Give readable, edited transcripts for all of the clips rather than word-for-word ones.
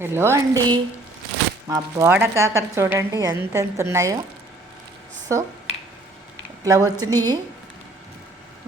Hello అండి, మా బోడ కాకర చూడండి ఎంతెంత ఉన్నాయో. సో ఇట్లా వచ్చినాయి,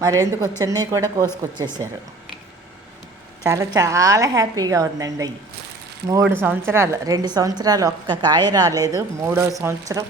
మరెందుకు వచ్చినాయి కూడా కోసుకొచ్చేసారు. చాలా చాలా హ్యాపీగా ఉందండి. అవి 3 సంవత్సరాలు 2 సంవత్సరాలు ఒక్క కాయ రాలేదు, 3వ సంవత్సరం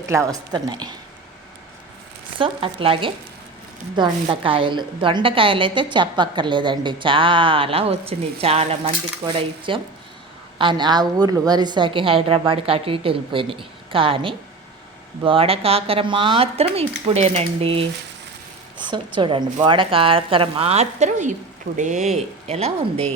ఇట్లా వస్తున్నాయి. సో అట్లాగే దొండకాయలు అయితే చెప్పక్కర్లేదండి, చాలా వచ్చినాయి. చాలా మందికి కూడా ఇచ్చాం. అని ఆ ఊర్లు వరిసాకి హైదరాబాద్కి అటు ఇటు వెళ్ళిపోయినాయి. కానీ బోడ కాకర మాత్రం ఇప్పుడేనండి. సో చూడండి, బోడ కాకర మాత్రం ఇప్పుడే ఎలా ఉంది.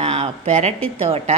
నా పెరటి తోట,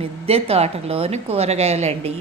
మిద్దె తోటలోని కూరగాయలండి.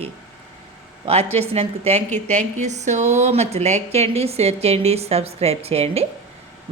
వాచ్ చేసినందుకు thank you so much. Like చేయండి, షేర్ చేయండి, సబ్స్క్రైబ్ చేయండి.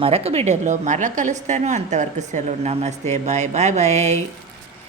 మరొక వీడియోలో మరలా కలుస్తాను. అంతవరకు సెలవు. నమస్తే, బాయ్ బాయ్ బాయ్.